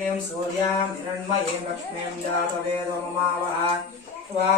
हिरण्यं सूर्यां हिरण्मयीं लक्ष्मीं जातवेदो ममावह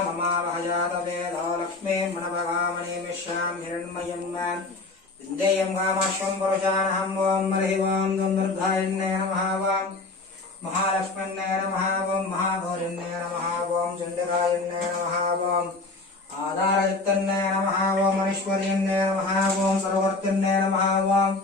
ममावह जातवेदो लक्ष्मीं मनभगामणिमिष्यां हिरण्मयं विन्देयं कामाश्वं पुरुषानहं ॐ हरिः ॐ दुर्गायन्ने नमः ॐ महालक्ष्मण्ये नमः ॐ महागौरिण्ये नमः ॐ चण्डिकायन्ने नमः ॐ आधारयुक्तन्ये नमः ॐ मनीश्वर्यन्ये नमः ॐ सर्ववर्त्यन्ये नमः ॐ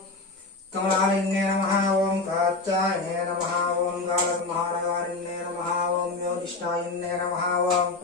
कमलालिन्ये नमः ॐ कात्यायने नमः ॐ कालकमहानगारिण्ये नमः ॐ योगिष्ठायन्ये नमः ॐ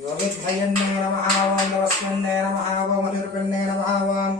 योगिध्वयन्ये नमः ॐ नमस्मिन्ये नमः ॐ अनिर्पन्ये नमः ॐ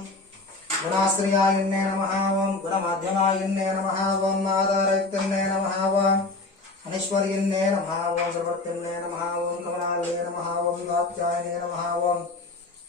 गुणाश्रियायन्ये नमः ॐ गुणमाध्यमायन्ये नमः ॐ आधारयुक्तन्ये नमः ॐ अनीश्वर्यन्ये नमः ॐ सर्ववर्त्यन्ये नमः ॐ कमलालये नमः ॐ कात्यायने नमः ॐ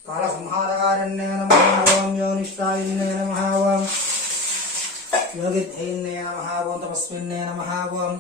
कालसंहारकारिण्ये नमः ॐ योनिष्ठायन्ये नमः ॐ योगिध्ययन्ये नमः ॐ तपस्विन्ये नमः ॐ